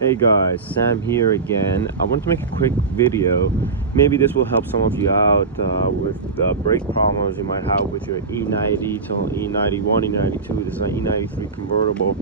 Hey guys, Sam here again. I want to make a quick video. Maybe this will help some of you out with the brake problems you might have with your E90 to E91, E92. This is an E93 convertible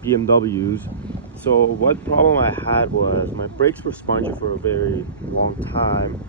BMWs. So what problem I had was my brakes were spongy for a very long time,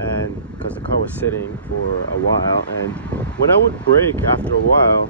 and because the car was sitting for a while, and when I would brake after a while,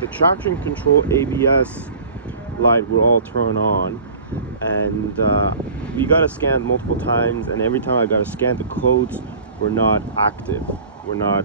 the traction control ABS light would all turn on, and we got to scan multiple times, and every time I got to scan, the codes were not active, were not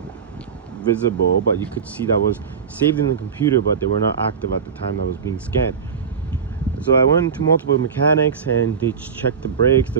visible, but you could see that was saved in the computer, but they were not active at the time that was being scanned. So I went to multiple mechanics and they checked the brakes.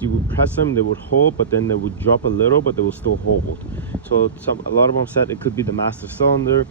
You would press them, they would hold, but then they would drop a little, but they will still hold. So a lot of them said it could be the master cylinder.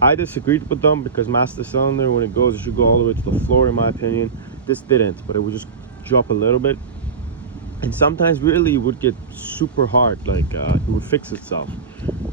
I disagreed with them because master cylinder, when it goes, it should go all the way to the floor, in my opinion. This didn't, but it would just drop a little bit. And sometimes really it would get super hard, like it would fix itself.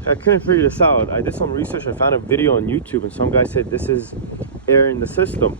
I couldn't figure this out. I did some research. I found a video on YouTube, and some guy said this is air in the system.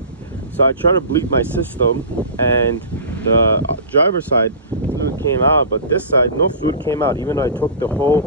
So I tried to bleed my system, and the driver's side fluid came out, but this side no fluid came out. Even though I took the whole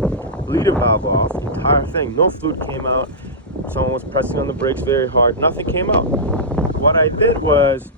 bleeder valve off, the entire thing, no fluid came out. Someone was pressing on the brakes very hard, nothing came out. What I did was,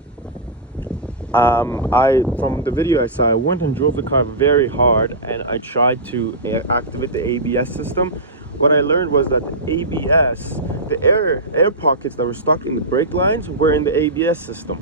from the video I saw, I went and drove the car very hard, and I tried to activate the ABS system. What I learned was that the ABS, the air pockets that were stuck in the brake lines were in the ABS system.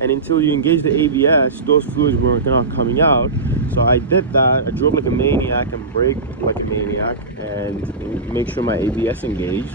And until you engage the ABS, those fluids were not coming out. So I did that. I drove like a maniac and braked like a maniac and make sure my ABS engaged.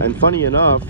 And funny enough,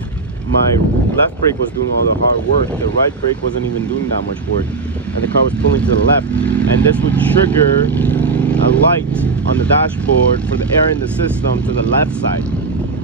my left brake was doing all the hard work. The right brake wasn't even doing that much work, and the car was pulling to the left, and this would trigger a light on the dashboard for the air in the system to the left side,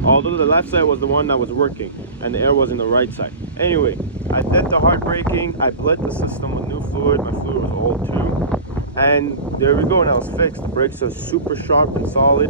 although the left side was the one that was working and the air was in the right side. Anyway, I did the hard braking. I bled the system with new fluid. My fluid was old too, and there we go. Now it's fixed. The brakes are super sharp and solid.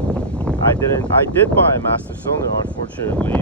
I did buy a master cylinder, unfortunately,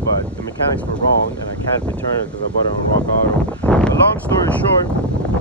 but the mechanics were wrong, and I can't return it because I bought it on Rock Auto. But long story short,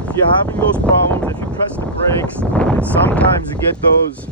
if you're having those problems, if you press the brakes, and sometimes you get those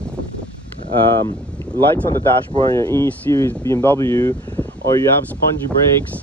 lights on the dashboard on your E series BMW, or you have spongy brakes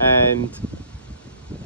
and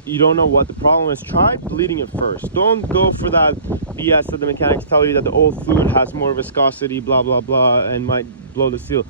you don't know what the problem is, try bleeding it first. Don't go for that BS that the mechanics tell you that the old fluid has more viscosity, blah blah blah, and might blow the seal.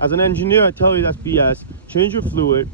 As an engineer, I tell you that's BS. Change your fluid,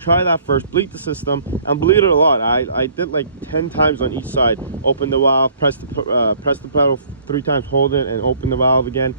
try that first, bleed the system, and bleed it a lot. I did like 10 times on each side. Open the valve, press the pedal 3 times, hold it, and open the valve again.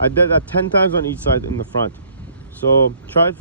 I did that 10 times on each side in the front. So try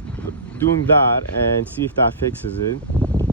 doing that and see if that fixes it.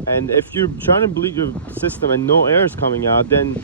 And if you're trying to bleed your system and no air is coming out, then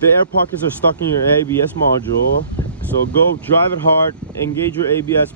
the air pockets are stuck in your ABS module. So go drive it hard, engage your ABS,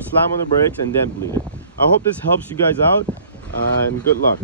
slam on the brakes, and then bleed it. I hope this helps you guys out, and good luck.